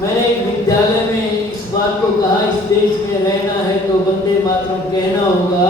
मैंने एक विद्यालय में इस बात को कहा, इस देश में रहना है तो वंदे मातरम कहना होगा।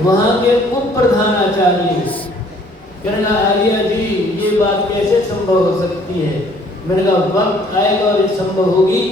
वहाँ के उप प्रधानाचार्य कहना, आर्या जी ये बात कैसे संभव हो सकती है। मैंने कहा वक्त आएगा और ये संभव होगी।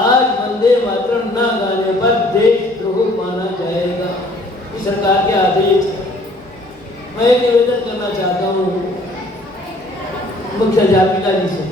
आज वंदे मातरम ना गाने पर देशद्रोह माना जाएगा, ये सरकार के आदेश है। मैं निवेदन करना चाहता हूँ मुख्य अध्यापिका जी से,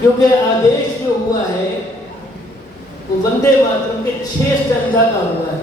क्योंकि आदेश जो हुआ है वो वंदे मातरम के 6 स्टैंजा का हुआ है।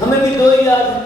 हमें भी 2 याद है,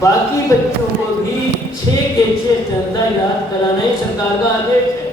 बाकी बच्चों को भी 6 के 6 स्टैंजा याद कराना ही सरकार का आदेश है।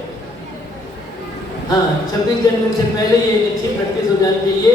हाँ, 26 जनवरी से पहले ये एक अच्छी प्रैक्टिस हो जानी चाहिए,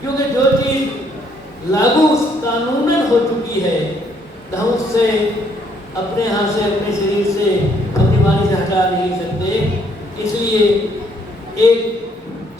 क्योंकि जो चीज लागू कानूनन हो चुकी है तो हम उससे अपने हाथ से, अपने शरीर से, अपनी वाणी से हटा नहीं सकते। इसलिए एक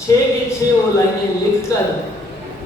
6 के 6 वो लाइनें लिखकर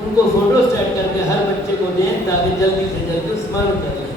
उनको फोटो स्टेट करके हर बच्चे को दें, ताकि जल्दी से जल्दी स्मरण कर लें।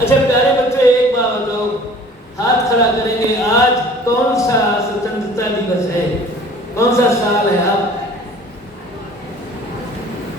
अच्छा प्यारे बच्चों, एक बात बताओ, हाथ खड़ा करेंगे, आज कौन सा स्वतंत्रता दिवस है, कौन सा साल है?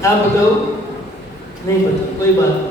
आप बताओ। नहीं पता, कोई बात नहीं।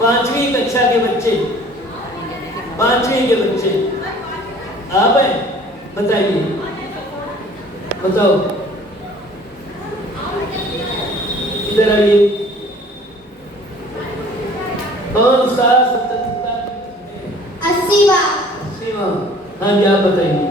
5वीं कक्षा के बच्चे, 5वीं के बच्चे आप हैं, बताइए, बताओ, इधर आइए। कौन सा स्वतंत्रता? 80वां। 80वां। हाँ जी, आप बताइए।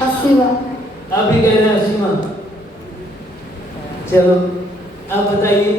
80वां। आप भी कह रहे हैं 80वां। चलो आप बताइए।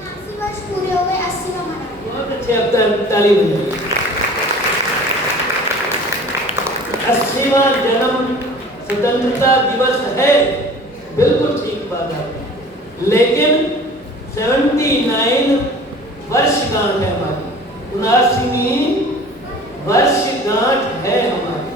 80 वर्ष पूरे हो गए, 80वां मना। बहुत अच्छे, अब तक ताली बजाइए। 80वां जन्म स्वतंत्रता दिवस है, बिल्कुल ठीक बात है। लेकिन 79 वर्षगांठ है हमारी, 79वीं वर्षगांठ है हमारी,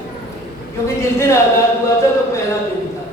क्योंकि जिस दिन आजाद हुआ था तो पहला दिन था।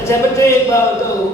अच्छा बच्चे, एक बात बताओ,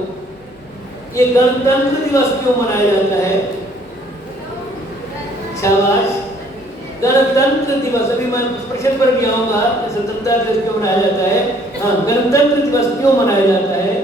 ये गणतंत्र दिवस क्यों मनाया जाता है? शाबाश, गणतंत्र दिवस। अभी मैं उस प्रश्न पर भी आऊंगा, स्वतंत्रता दिवस क्यों मनाया जाता है। हाँ, गणतंत्र दिवस क्यों मनाया जाता है?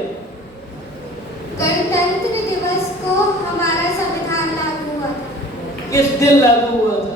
गणतंत्र दिवस को हमारा संविधान लागू हुआ था। किस दिन लागू हुआ था?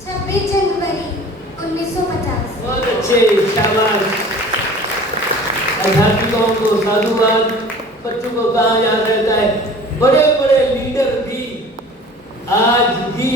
26 जनवरी 1950। बहुत अच्छे, शाबाश। अध्यापकों को साधुवाद, बच्चों को कहा याद रहता है। बड़े बड़े लीडर भी आज भी,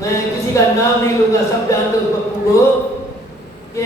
मैं किसी का नाम नहीं लूंगा, सब जानते हो पप्पू को, कि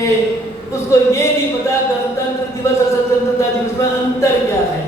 उसको ये नहीं पता गणतंत्र दिवस और स्वतंत्रता दिवस में अंतर क्या है।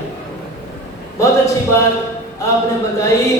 बहुत अच्छी बात आपने बताई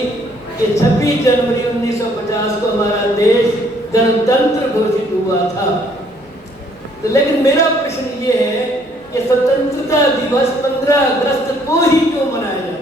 कि 26 जनवरी 1950 को हमारा देश गणतंत्र घोषित हुआ था। तो लेकिन मेरा प्रश्न ये है कि स्वतंत्रता दिवस 15 अगस्त को ही क्यों मनाया जाता है?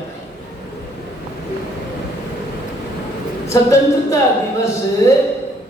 स्वतंत्रता दिवस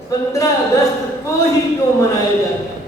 15 अगस्त को ही क्यों मनाया जाता है?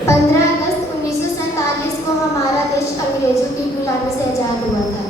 15 अगस्त 1947 को हमारा देश अंग्रेजों की गुलामी से आजाद हुआ था।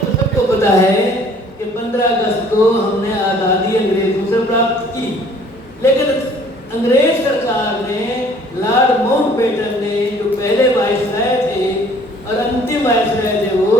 तो सबको पता है कि 15 अगस्त को हमने आजादी अंग्रेजों से प्राप्त की, लेकिन अंग्रेज सरकार ने, लॉर्ड माउंटबेटन ने, जो पहले वायसराय थे और अंतिम वायसराय थे वो,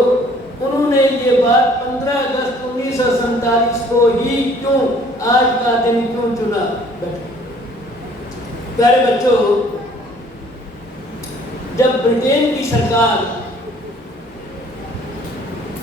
उन्होंने ये बात 15 अगस्त 1947 को ही क्यों, आज का दिन क्यों चुना? प्यारे बच्चों, जब ब्रिटेन की सरकार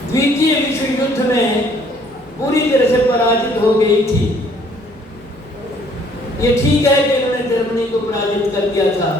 द्वितीय विश्व युद्ध में पूरी तरह से पराजित हो गई थी, ये ठीक है कि इन्होंने जर्मनी को पराजित कर दिया था,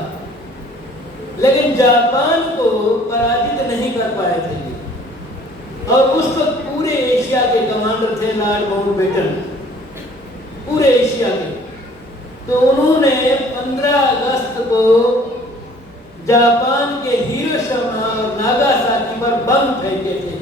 लेकिन जापान को पराजित नहीं कर पाए थे। और उस वक्त पूरे एशिया के कमांडर थे लॉर्ड माउंटबेटन, पूरे एशिया के। तो उन्होंने 15 अगस्त को जापान के हिरोशिमा और नागासाकी पर बम फेंके थे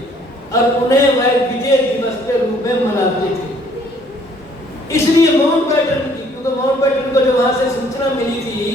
और उन्हें वह विजय दिवस के रूप में मनाते थे। इसलिए माउंटबेटन की, क्योंकि माउंटबेटन को जो वहां से सूचना मिली थी,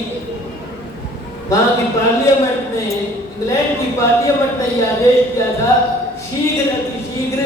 वहां की पार्लियामेंट में, इंग्लैंड की पार्लियामेंट ने यह आदेश किया था शीघ्र अतिशीघ्र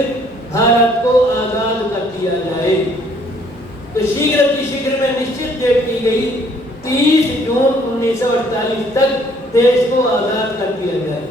भारत को आजाद कर दिया जाए। तो शीघ्र अतिशीघ्र में निश्चित डेट की गई 30 जून 1948 तक देश को आजाद कर दिया जाए।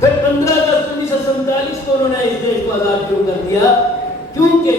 फिर 15 अगस्त 1947 को उन्होंने इस देश को आजाद क्यों कर दिया? क्योंकि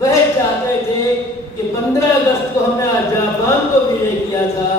वह चाहते थे कि 15 अगस्त को हमने जापान को विजय किया था,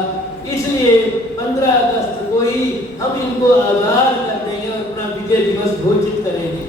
इसलिए 15 अगस्त को ही हम इनको आजाद कर देंगे और अपना विजय दिवस घोषित करेंगे।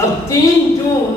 अब 3 जून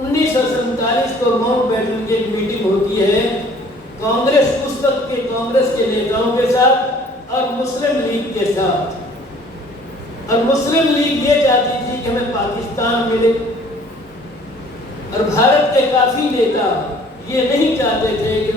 1947 को माउंटबेटन की एक मीटिंग होती है कांग्रेस, उस वक्त के कांग्रेस के नेताओं के साथ और मुस्लिम लीग के साथ। और मुस्लिम लीग ये चाहती थी कि हमें पाकिस्तान मिले और भारत के काफी नेता ये नहीं चाहते थे कि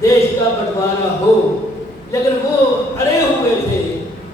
देश का बंटवारा हो, लेकिन वो अड़े हुए थे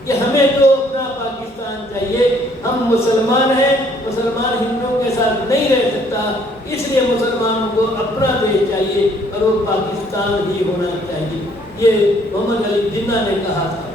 कि हमें तो अपना पाकिस्तान चाहिए, हम मुसलमान हैं, मुसलमान हिंदुओं के साथ नहीं रह सकता, इसलिए मुसलमानों को अपना देश चाहिए और वो पाकिस्तान ही होना चाहिए। ये मोहम्मद अली जिन्ना ने कहा था।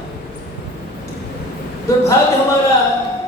दुर्भाग्य हमारा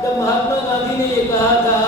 जब महात्मा गांधी ने ये कहा था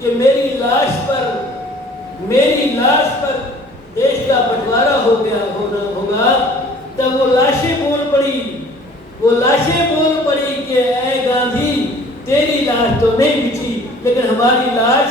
कि मेरी लाश पर देश का बंटवारा होगा, तब वो लाशें बोल पड़ी कि ऐ गांधी तेरी लाश तो नहीं बिछी, लेकिन हमारी लाश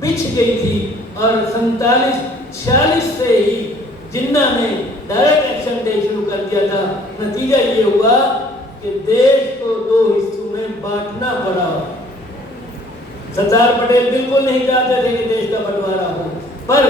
बिछ गई थी। और 47-46 से ही जिन्ना ने डायरेक्ट एक्शन डे शुरू कर दिया था। नतीजा ये हुआ कि देश को 2 हिस्सों में बांटना पड़ा। सरदार पटेल बिल्कुल नहीं चाहते थे कि देश का बंटवारा हो, पर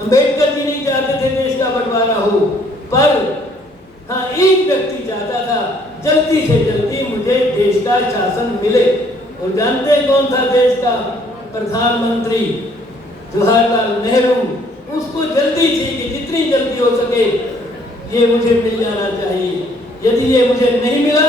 अंबेडकर जी नहीं चाहते थे देश का बंटवारा हो, पर हाँ एक व्यक्ति चाहता था जल्दी से जल्दी मुझे देश का शासन मिले। और जानते हैं कौन था देश का प्रधानमंत्री? जवाहरलाल नेहरू। उसको जल्दी थी कि जितनी जल्दी हो सके ये मुझे मिल जाना चाहिए, यदि ये मुझे नहीं मिला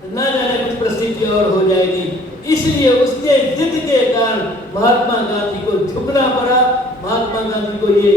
तो ना जाने कुछ परिस्थिति और हो जाएगी। इसलिए उसके जिद के कारण महात्मा गांधी को झुकना पड़ा, महात्मा गांधी को ये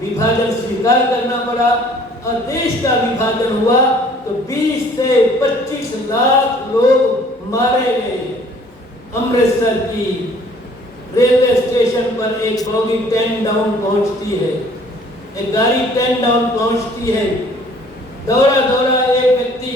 विभाजन स्वीकार करना पड़ा और देश का विभाजन हुआ तो 20 से 25 लाख लोग मारे गए। अमृतसर की रेलवे स्टेशन पर एक बोगी 10 डाउन पहुंचती है, एक गाड़ी 10 डाउन पहुंचती है। दौड़ा एक व्यक्ति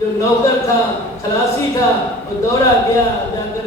जो नौकर था, खलासी था, वो दौड़ा गया जाकर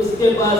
उसके पास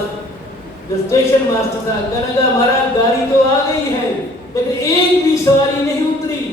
जो स्टेशन मास्टर था, कहने लगा महाराज गाड़ी तो आ गई है लेकिन एक भी सवारी नहीं उतरी,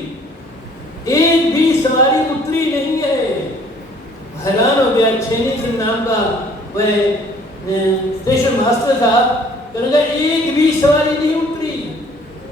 एक भी सवारी उतरी नहीं है। हैरान हो गया। छेनी सिंह नाम का वह स्टेशन मास्टर था, कहने लगा एक भी सवारी नहीं उतरी।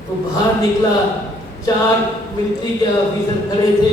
तो बाहर निकला, 4 मिलिट्री के ऑफिसर खड़े थे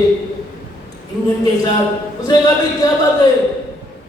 इंजन के साथ। उसने कहा भाई क्या बात है,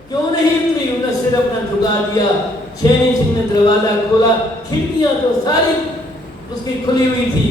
क्यों नहीं उतरी? उन्होंने सिर अपना झुका दिया। छेनी सिंह ने दरवाजा खोला, खिड़कियां तो सारी उसकी खुली हुई थी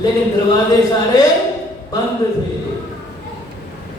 लेकिन दरवाजे सारे बंद थे।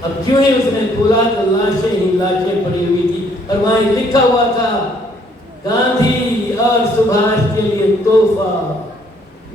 अब क्यों ही उसने खोला तो लाशें पड़ी हुई थी और वहां लिखा हुआ था गांधी और सुभाष के लिए तोहफा।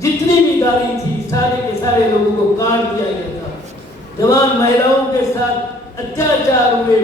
जितनी भी गाड़ी थी सारे के सारे लोगों को काट दिया गया था। जवान महिलाओं के साथ अत्याचार हुए।